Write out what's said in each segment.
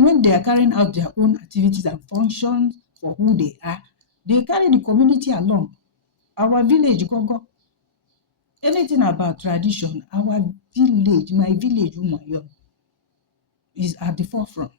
Even when they are carrying out their own activities and functions for who they are, they carry the community along. Our village, Gogo. Anything about tradition, our village, my village, Umayo, is at the forefront.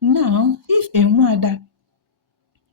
Now, if a Nwada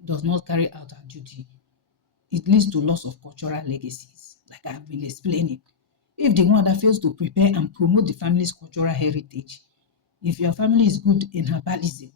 does not carry out her duty, it leads to loss of cultural legacies, like I've been explaining. If the Nwada fails to prepare and promote the family's cultural heritage, if your family is good in herbalism,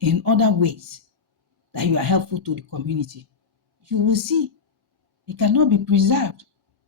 in other ways that you are helpful to the community, you will see it cannot be preserved.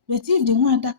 But if the Nwada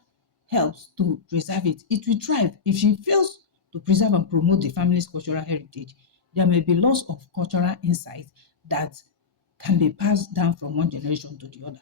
helps to preserve it, it will thrive. If she fails to preserve and promote the family's cultural heritage, there may be loss of cultural insight that can be passed down from one generation to the other.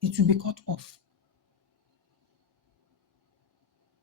It will be cut off.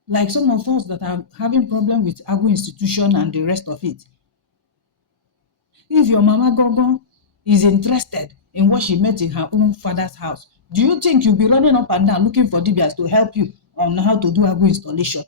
Like some of us that are having problem with Agro institution and the rest of it. If your Mama Gogo is interested in what she met in her own father's house, do you think you'll be running up and down looking for Dibias to help you on how to do Agro installation,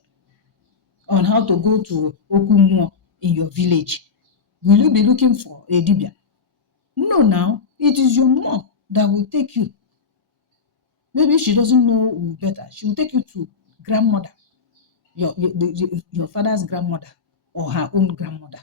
on how to go to Okumo in your village? Will you be looking for a Dibia? No, now, it is your mom that will take you. Maybe she doesn't know better. She will take you to grandmother, your father's grandmother or her own grandmother.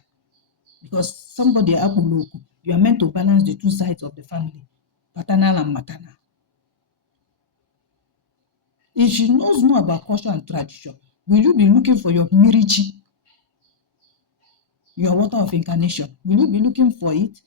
Because somebody, you are meant to balance the two sides of the family, paternal and maternal. If she knows more about culture and tradition, will you be looking for your mirichi, your water of incarnation? Will you be looking for it?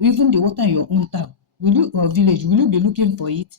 Even the water in your own town, or village, will you be looking for it?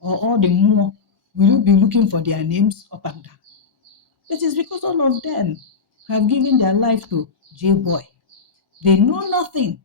Or all the more, will you be looking for their names up and down? It is because all of them have given their life to J-Boy. They know nothing.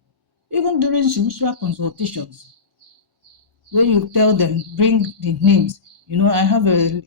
Even during spiritual consultations, when you tell them, bring the names, I have a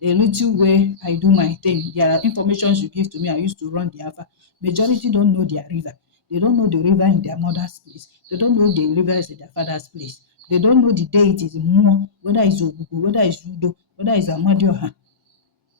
little way I do my thing. There are information you give to me. I used to run the Alpha. Majority don't know their river. They don't know the river in their mother's place. They don't know the rivers in their father's place. They don't know the deities more, whether it's Ogugu, whether it's Udo, whether it's Amadioha,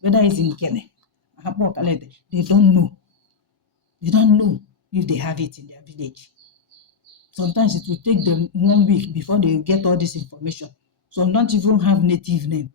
whether it's Nkene. They don't know. They don't know if they have it in their village. Sometimes it will take them 1 week before they get all this information. Some don't even have native name.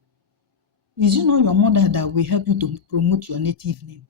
Is it not your mother that will help you to promote your native name?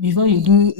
Before you do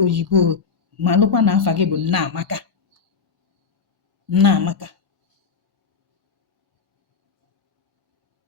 Oyibo, Malukwa na Afagebo Namaka.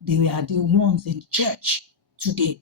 They are the ones in church today.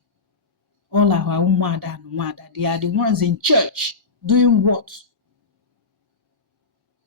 All our Nwada and Nwada, they are the ones in church doing what?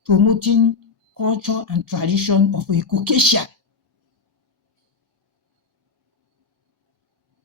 Promoting culture and tradition of Ikukesia.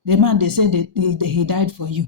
The man, they said that he died for you.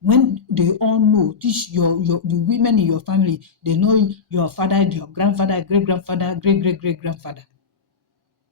When they all know, the women in your family, they know your father, your grandfather, great-grandfather, great-great-great-grandfather,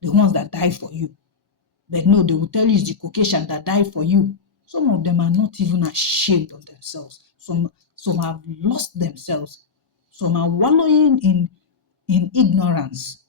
the ones that died for you. But no, they will tell you it's the Caucasian that died for you. Some of them are not even ashamed of themselves. Some have lost themselves. Some are wallowing in ignorance.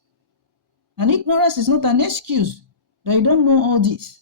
And ignorance is not an excuse that you don't know all this.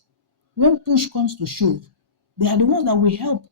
When push comes to shove, they are the ones that will help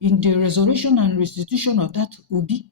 in the resurrection and restitution of that Obi.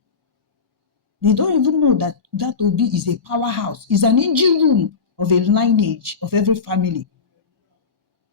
They don't even know that that Obi is a powerhouse. It's an engine room of a lineage of every family.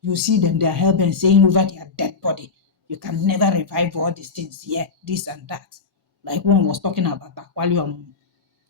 You see them, they are helping, saying over their dead body, you can never revive all these things here, this and that. Like one was talking about aquarium.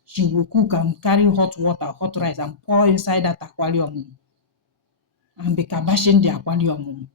She will cook and carry hot water, hot rice, and pour inside that aquarium and be kabashing the aquarium.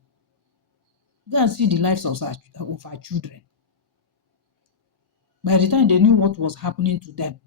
Go and see the lives of our children. By the time they knew what was happening to them,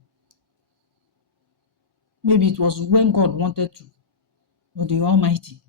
maybe it was when God wanted to, or the Almighty,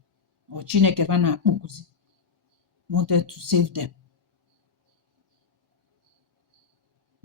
or Chineke wanted to save them.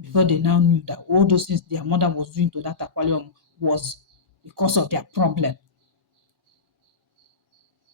Before they now knew that all those things their mother was doing to that aquarium was because of their problem.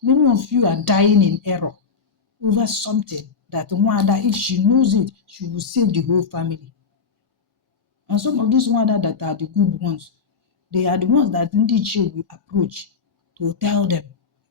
Many of you are dying in error over something that Nwada, if she knows it, she will save the whole family. And some of these Nwada that are the good ones, they are the ones that Ndiche will approach to tell them,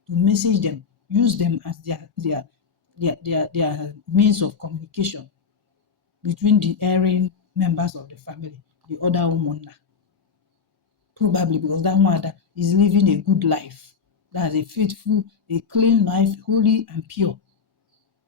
to message them, use them as their means of communication between the erring members of the family, the other woman. Probably because that mother is living a good life. That's a faithful, a clean life, holy and pure.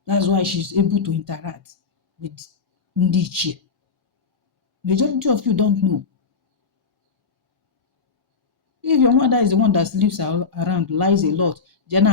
That's why she's able to interact with Ndichie. Majority of you don't know. If your mother is the one that sleeps around, lies a lot, does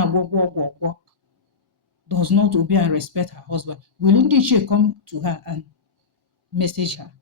not obey and respect her husband, will Ndichie come to her and message her?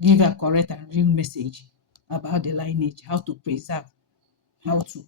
Give her correct and real message about the lineage, how to preserve, how to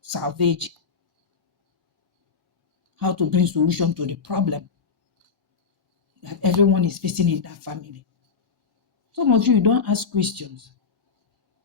salvage, how to bring solution to the problem that everyone is facing in that family. Some of you don't ask questions.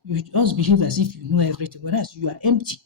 You just behave as if you know everything, whereas you are empty.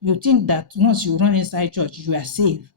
You think that once you run inside church, you are safe.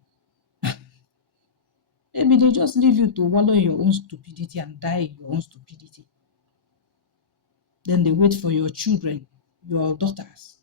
Maybe they just leave you to wallow in your own stupidity and die in your own stupidity. Then they wait for your children, your daughters,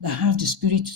that have the spirit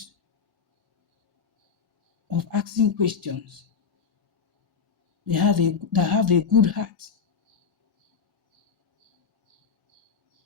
of asking questions. That have a good heart.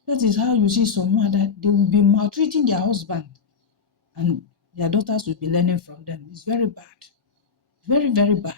That is how you see some mother, they will be maltreating their husband and their daughters will be learning from them. It's very bad. Very, very bad.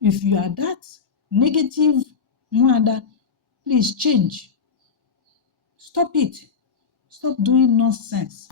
If you are that negative mother, please change. Stop it. Stop doing nonsense.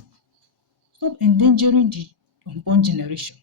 Stop endangering the unborn generation.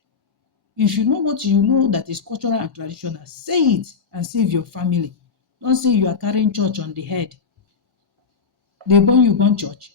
If you know what you know that is cultural and traditional, say it and save your family. Don't say you are carrying church on the head. They born you born church.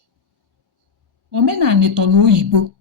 Omenani tọrọ oyibo.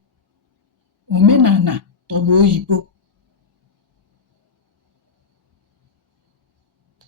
Omenana tọrọ oyibo.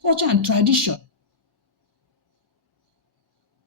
Culture and tradition,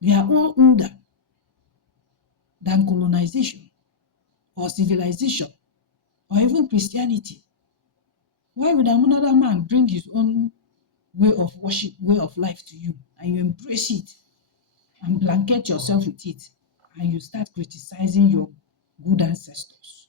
they are all older than colonization or civilization or even Christianity. Why would another man bring his own way of worship, way of life to you, and you embrace it and blanket yourself with it, and you start criticizing your good ancestors?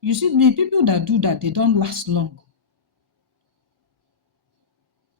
You see, the people that do that, they don't last long.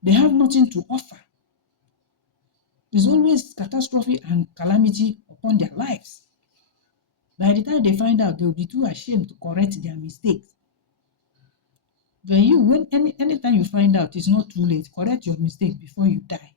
They have nothing to offer. There's always catastrophe and calamity upon their lives. By the time they find out, they'll be too ashamed to correct their mistakes. Anytime you find out, it's not too late. Correct your mistake before you die.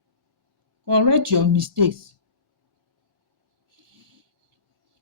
Correct your mistakes.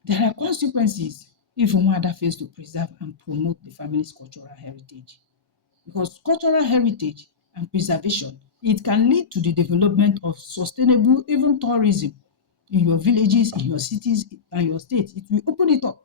There are consequences if Nwada fails to preserve and promote the family's cultural heritage. Because cultural heritage and preservation, it can lead to the development of sustainable, even tourism in your villages, in your cities, and your states. It will open it up.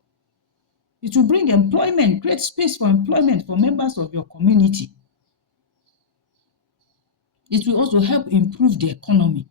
It will bring employment, create space for employment for members of your community. It will also help improve the economy.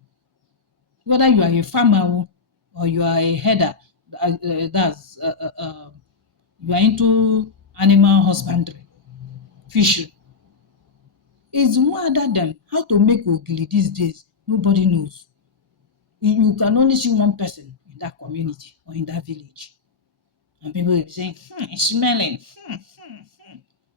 Whether you are a farmer or you are a herder, you are into animal husbandry, fishery. It's more other than how to make ogili these days. Nobody knows. You can only see one person in that community or in that village. And people will be saying, it's smelling.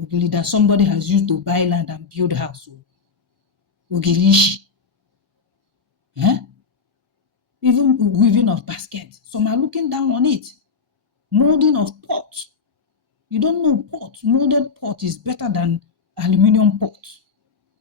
Ogili that somebody has used to buy land and build house. Ogilishi. Eh? Even weaving of baskets. Some are looking down on it. Molding of pot. You don't know pot. Molded pot is better than aluminum pot.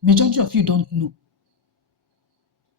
Majority of you don't know.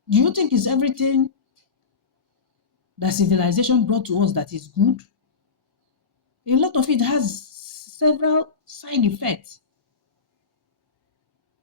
Do you think it's everything that civilization brought to us that is good? A lot of it has several side effects.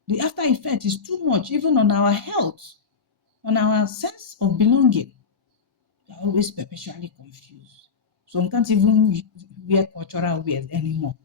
The after effect is too much, even on our health, on our sense of belonging. They are always perpetually confused. Some can't even wear cultural wear anymore.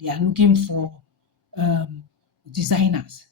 They are looking for designers,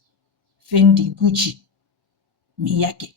Fendi, Gucci, Miyake.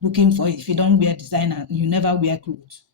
Looking for it. If you don't wear designer, you never wear clothes.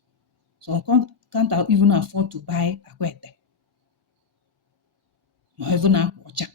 Some can't even afford to buy akwete or even akwacha.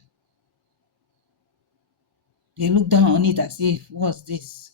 They look down on it as if, what's this?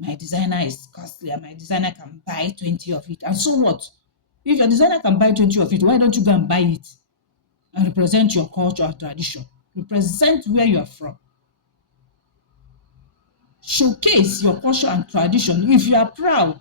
My designer is costly and my designer can buy 20 of it. And so what? If your designer can buy 20 of it, why don't you go and buy it and represent your culture and tradition? Represent where you are from. Showcase your culture and tradition if you are proud.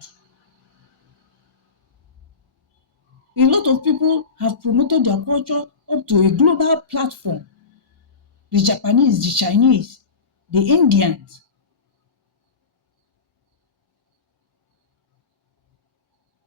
A lot of people have promoted their culture up to a global platform. The Japanese, the Chinese, the Indians.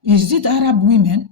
Is it Arab women?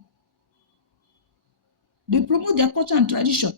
They promote their culture and tradition.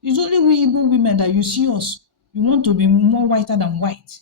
It's only we Igbo women that you see us. You want to be more whiter than white.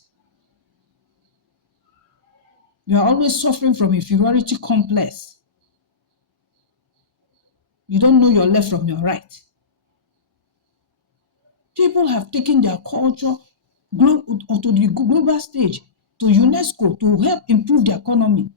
You are always suffering from inferiority complex. You don't know your left from your right. People have taken their culture to the global stage, to UNESCO, to help improve the economy.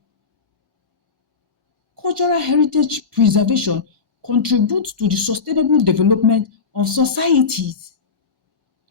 Cultural heritage preservation contributes to the sustainable development of societies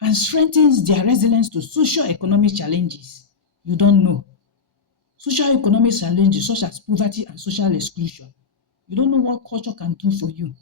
and strengthens their resilience to socio-economic challenges. You don't know. Socio-economic challenges such as poverty and social exclusion. You don't know what culture can do for you.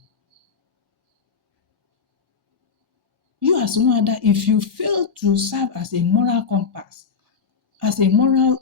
You as Nwada, if you fail to serve as a moral compass, as a moral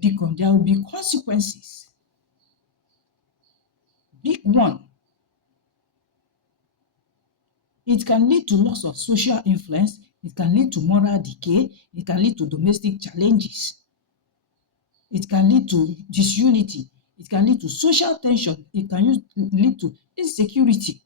beacon, there will be consequences. Big one. It can lead to loss of social influence. It can lead to moral decay. It can lead to domestic challenges. It can lead to disunity. It can lead to social tension. It can lead to insecurity.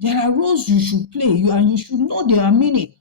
There are roles you should play, and you should know their meaning.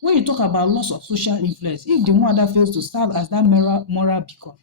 When you talk about loss of social influence, if the mother fails to serve as that moral beacon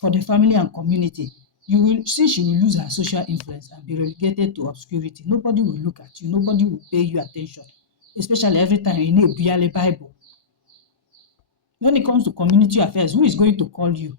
for the family and community, you will see she will lose her social influence and be relegated to obscurity. Nobody will look at you. Nobody will pay you attention, especially every time you need a Bible. When it comes to community affairs, who is going to call you?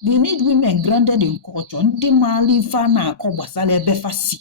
They need women grounded in culture. Ndị maara ife a na-akọ gbasara ebe fa si.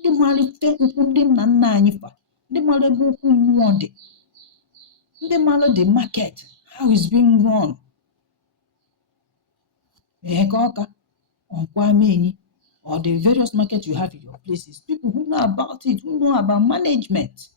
Ndị maara ife ukwu ndị nna nna anyị fa. Ndị maara ebe ukwu mmụọ dị. Ndị maara the market, how it's being run. Ọka, Nkwamenyi, or the various markets you have in your places. People who know about it, who know about management.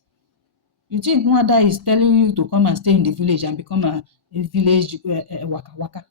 You think Nwada is telling you to come and stay in the village and become a village waka waka?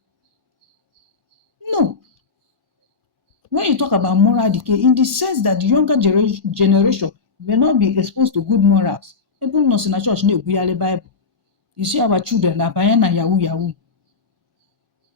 No. When you talk about moral decay, in the sense that the younger generation may not be exposed to good morals. Even not in a church, Bible. You see our children, Bayana Yahoo Yahoo,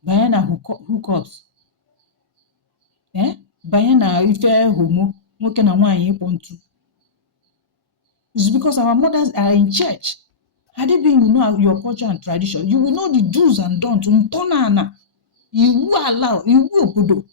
Bayana hookups, Bayana ife homo, nwoke na nwaanyị ịkpọ ntu. It's because our mothers are in church. Had it been, you know, your culture and tradition, you will know the do's and don'ts. You will allow, you will put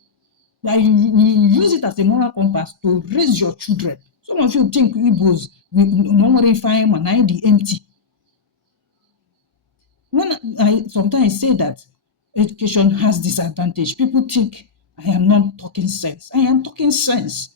that you use it as a moral compass to raise your children. Some of you think Igbos will normally find man the empty. When I sometimes say that education has disadvantage, people think I am not talking sense. I am talking sense.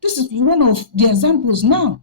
This is one of the examples now.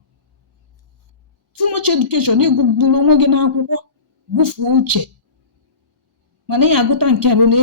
Too much education, you go onwe gị n'akwụkwọ bufuo uche. Mana ị agụta nke bụ na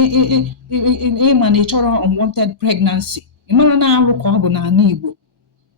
ịma na ị chọrọ unwanted pregnancy. Ị mara na arụ ka ọ bụ n'ala Igbo.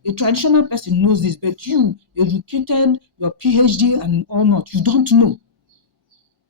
A traditional person knows this, but you, educated, your PhD and all not, you don't know.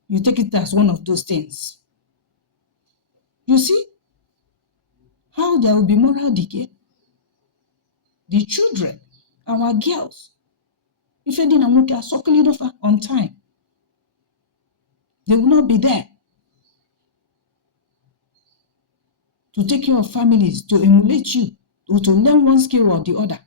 You take it as one of those things. You see how there will be moral decay? The children, our girls, if they didn't are suckling over on time, they will not be there to take care of families, to emulate you, or to learn one skill or the other,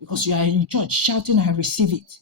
because you are in church shouting, I receive it.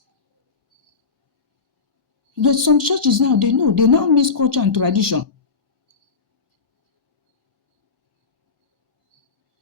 But some churches now, they now miss culture and tradition.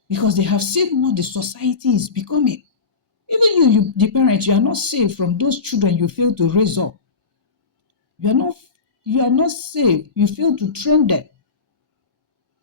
Because they have seen what the society is becoming. Even you, the parents, you are not safe from those children you fail to raise up. You are not safe. You fail to train them.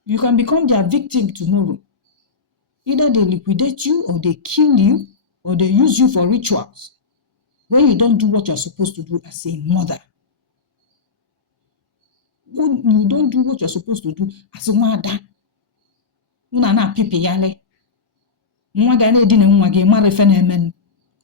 You can become their victim tomorrow. Either they liquidate you, or they kill you, or they use you for rituals when you don't do what you're supposed to do as a mother. When you don't do what you're supposed to do, as Nwada, una na pipi yale. Nwa ga na-edina nwa gị mara ife na-eme.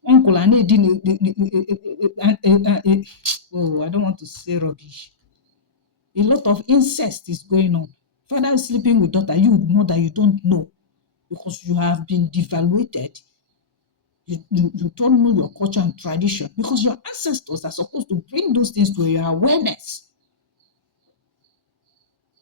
Uncle a na-edina oh, I don't want to say rubbish. A lot of incest is going on. Father is sleeping with daughter, you mother, you don't know because you have been devaluated. You don't know your culture and tradition because your ancestors are supposed to bring those things to your awareness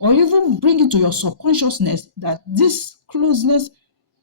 or even bring it to your subconsciousness that this closeness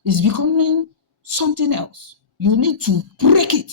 is becoming something else. You need to break it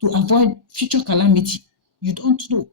to avoid future calamity. You don't know.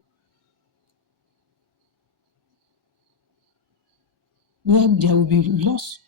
Where there will be loss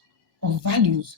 of values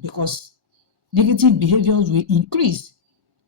because negative behaviors will increase,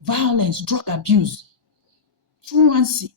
violence, drug abuse, truancy,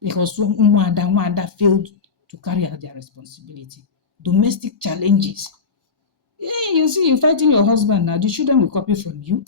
because Nwada failed to carry out their responsibility. Domestic challenges. Yeah, you see, you're fighting your husband now, the children will copy from you.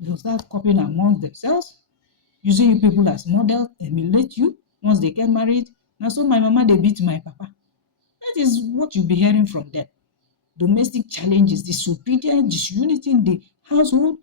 They'll start copying among themselves, using you people as model, emulate you once they get married. Now, so my mama, they beat my papa. That is what you'll be hearing from them. Domestic challenges, disobedience, disunity in the household,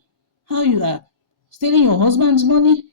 how you are stealing your husband's money,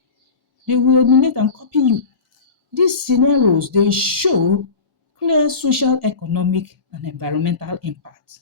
they will emulate and copy you. These scenarios, they show clear social, economic, and environmental impacts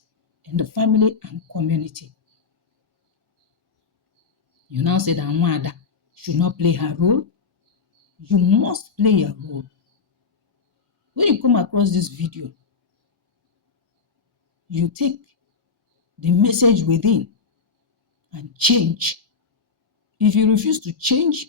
in the family and community. You now say that Nwada should not play her role. You must play your role. When you come across this video, you take the message within and change. If you refuse to change,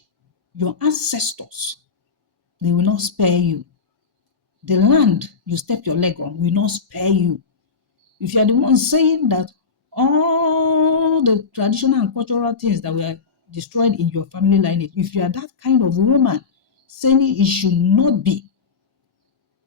your ancestors, they will not spare you. The land you step your leg on will not spare you. If you are the one saying that all the traditional and cultural things that were destroyed in your family lineage, if you are that kind of woman saying it should not be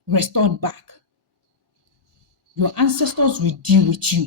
restored back, your ancestors will deal with you.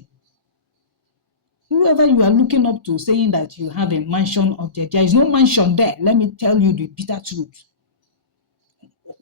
Whoever you are looking up to saying that you have a mansion up there, there is no mansion there. Let me tell you the bitter truth.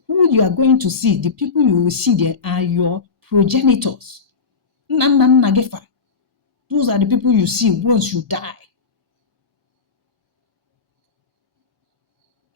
Who you are going to see, the people you will see there are your progenitors. Those are the people you see once you die.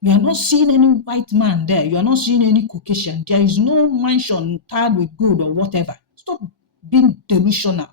You are not seeing any white man there. You are not seeing any Caucasian. There is no mansion tiled with gold or whatever. Stop being delusional.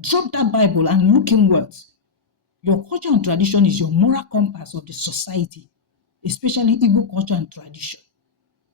Drop that Bible and look inwards. Your culture and tradition is your moral compass of the society, especially Igbo culture and tradition.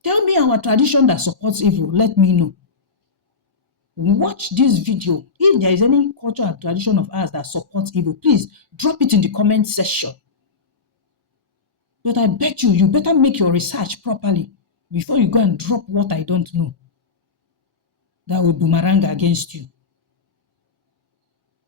Tell me our tradition that supports evil. Let me know. Watch this video. If there is any culture and tradition of ours that supports evil, please drop it in the comment section. But I bet you better make your research properly before you go and drop what I don't know. That will boomerang against you.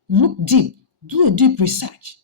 Look deep. Do a deep research.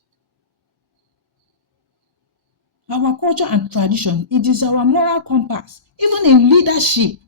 Our culture and tradition, it is our moral compass. Even in leadership.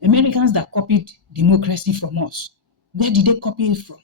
Americans that copied democracy from us. Where did they copy it from?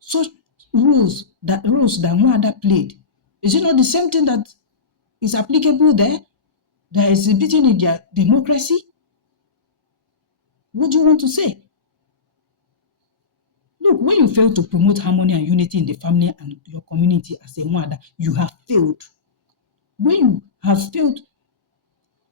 Such rules that Nwada played. Is it not the same thing that is applicable there? That is exhibiting in their democracy? What do you want to say? Look, when you fail to promote harmony and unity in the family and your community as a Nwada, you have failed. When you have failed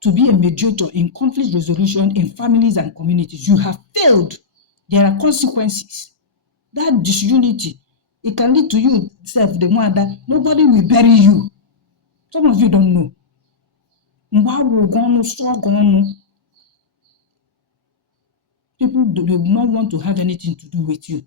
to be a mediator in conflict resolution in families and communities, you have failed. There are consequences. That disunity, it can lead to you, self, the Nwada, nobody will bury you. Some of you don't know. People do not want to have anything to do with you.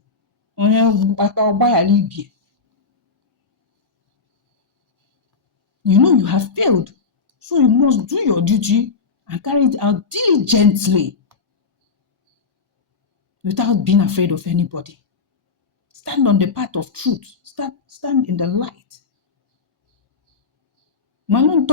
You know you have failed. So you must do your duty and carry it out diligently without being afraid of anybody. Stand on the path of truth. Stand in the light. Most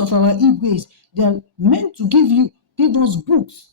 of our Igbo's, they are meant to give us books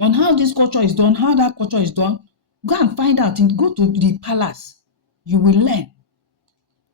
on how this culture is done, how that culture is done. Go and find out and go to the palace. You will learn.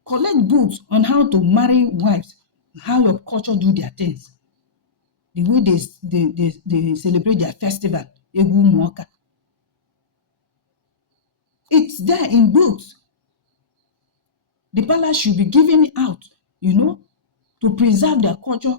Collect books on how to marry wives, how your culture do their things, the way they celebrate their festival. It's there in books. The palace should be giving it out, to preserve their culture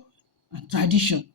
and tradition.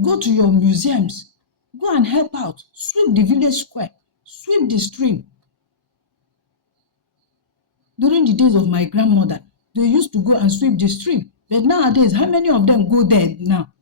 Go to your museums. Go and help out. Sweep the village square. Sweep the stream. During the days of my grandmother, they used to go and sweep the stream. But nowadays, how many of them go there now?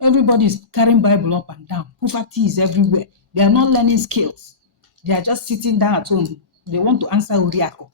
Everybody is carrying Bible up and down. Poverty is everywhere. They are not learning skills. They are just sitting down at home. They want to answer Uriako.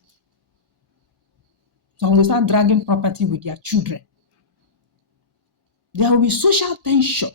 So they start dragging property with their children. There will be social tension,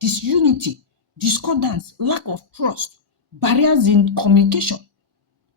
disunity, discordance, lack of trust, barriers in communication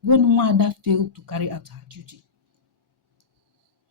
when Nwada failed to carry out her duty.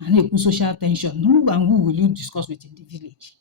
And social tension, who and who will you discuss with in the village?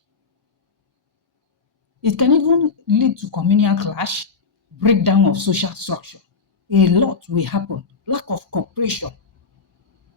It can even lead to communal clash, breakdown of social structure. A lot will happen. Lack of cooperation.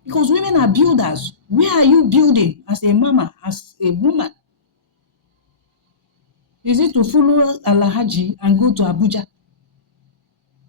Because women are builders. Where are you building as a mama, as a woman? Is it to follow Alhaji and go to Abuja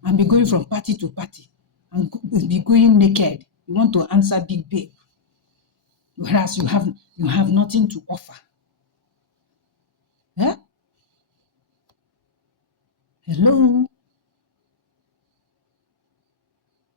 and be going from party to party and be going naked? You want to answer big babe, whereas you have nothing to offer. Eh? Hello?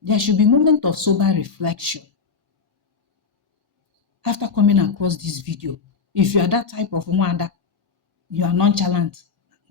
There should be a moment of sober reflection after coming across this video. If you are that type of Nwada, you are nonchalant,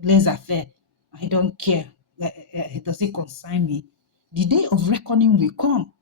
laissez-faire, I don't care, it doesn't concern me. The day of reckoning will come.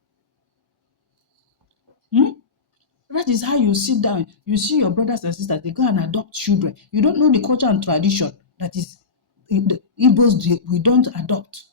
That is how you sit down. You see your brothers and sisters, they go and adopt children. You don't know the culture and tradition that is in the Igbos, we don't adopt.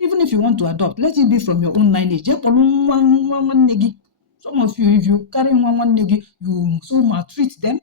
Even if you want to adopt, let it be from your own lineage. Some of you, if you carry one negi, you so maltreat them.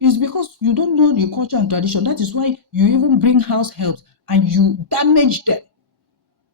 It's because you don't know the culture and tradition. That is why you even bring house helps and you damage them.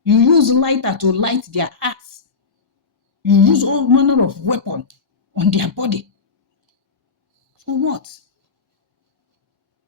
You use lighter to light their ass. You use all manner of weapon on their body. For what?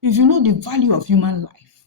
If you know the value of human life,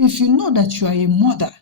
if you know that you are a mother,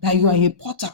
that you are a potter,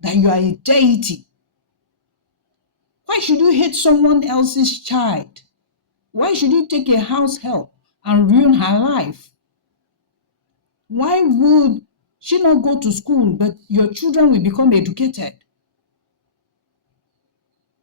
that you are a deity, why should you hate someone else's child? Why should you take a house help and ruin her life? Why would she not go to school, but your children will become educated?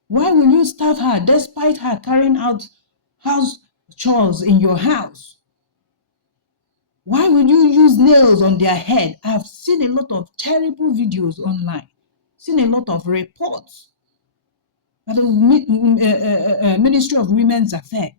Why will you starve her despite her carrying out house chores in your house? Why will you use nails on their head? I've seen a lot of terrible videos online, seen a lot of reports at the Ministry of Women's Affairs.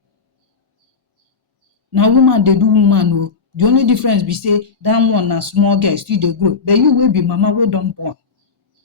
Now woman, they do woman. The only difference be say that one a small girl still they grow. But you will be mama will don't born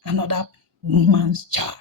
another woman's child.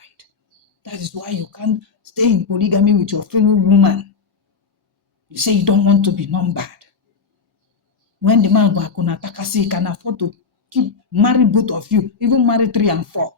That is why you can't stay in polygamy with your fellow woman. You say you don't want to be numbered. When the man can afford to keep marry both of you, even marry 3 and 4.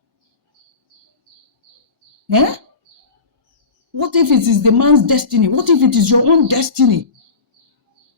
Yeah? What if it is the man's destiny? What if it is your own destiny?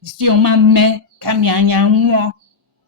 You see your man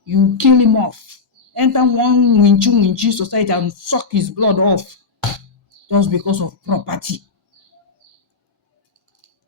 you kill him off. Enter one winchi society and suck his blood off just because of property.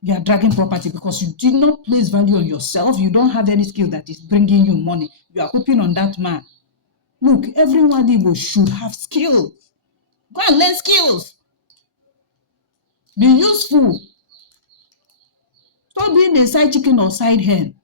You are dragging property because you did not place value on yourself. You don't have any skill that is bringing you money. You are hoping on that man. Look, everyone Igbo should have skills. Go and learn skills. Be useful. Stop being a side chicken or side hen.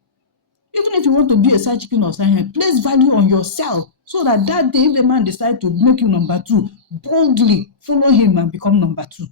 Even if you want to be a side chicken or side hen, place value on yourself so that day if the man decides to make you number 2, boldly follow him and become number 2.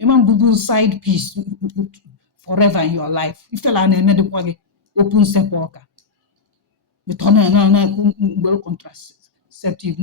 A man Google side piece forever in your life. If you are open sepulchre, you turn well contraceptive.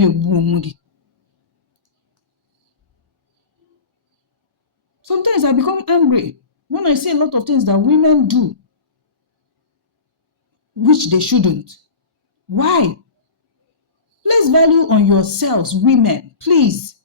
Sometimes I become angry when I see a lot of things that women do, which they shouldn't. Why? Place value on yourselves, women, please.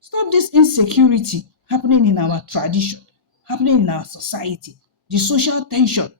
Stop this insecurity happening in our tradition, happening in our society, the social tension.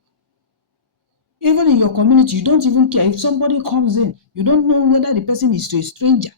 Even in your community, you don't even care. If somebody comes in, you don't know whether the person is a stranger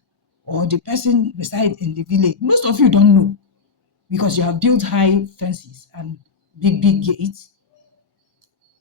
or the person resides in the village. Most of you don't know because you have built high fences and big, big gates.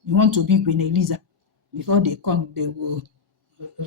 You want to be Queen Eliza. Before they come, they will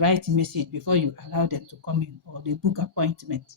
write message before you allow them to come in, or they book appointment.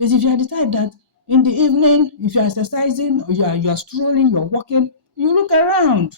But if you are the type that in the evening, if you are exercising or you are strolling, you're walking, you look around.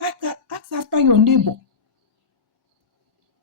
Ask after your neighbor.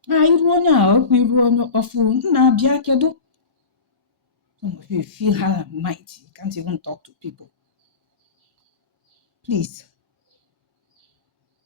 Iru onye a ọkwa iru onye ọfụ na-abịa kedu. Some of you feel high and mighty. You can't even talk to people. Please,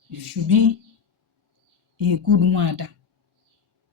you should be a good Nwada.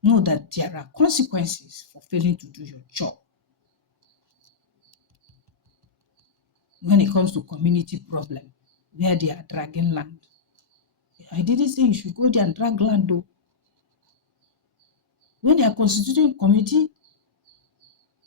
Know that there are consequences for failing to do your job. When it comes to community problem, where they are dragging land. I didn't say you should go there and drag land though. When they are constituting committee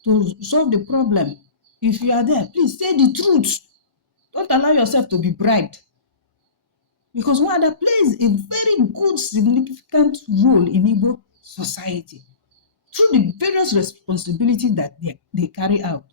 to solve the problem, if you are there, please say the truth. Don't allow yourself to be bribed. Because Nwada plays a very good, significant role in Igbo society through the various responsibilities that they carry out.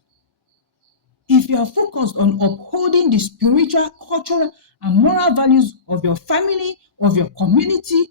If you are focused on upholding the spiritual, cultural, and moral values of your family, of your community,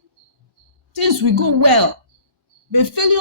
things will go well. The failure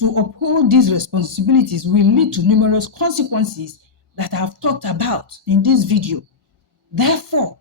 to uphold these responsibilities will lead to numerous consequences that I have talked about in this video. Therefore,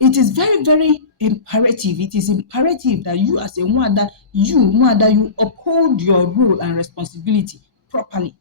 it is very, very imperative. It is imperative that you as a Nwada, you uphold your role and responsibility properly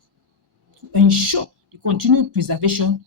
to ensure the continued preservation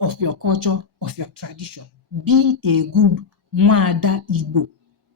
of your culture, of your tradition. Be a good Nwada Igbo.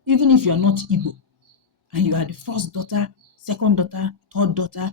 Even if you are not Igbo and you are the first daughter, second daughter, third daughter,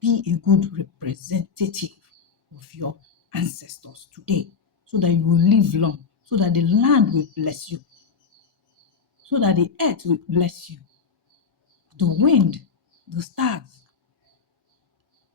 be a good representative of your ancestors today so that you will live long, so that the land will bless you, so that the earth will bless you, the wind, the stars,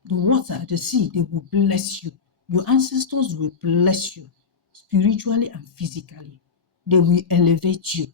the water, the sea, they will bless you. Your ancestors will bless you spiritually and physically. They will elevate you.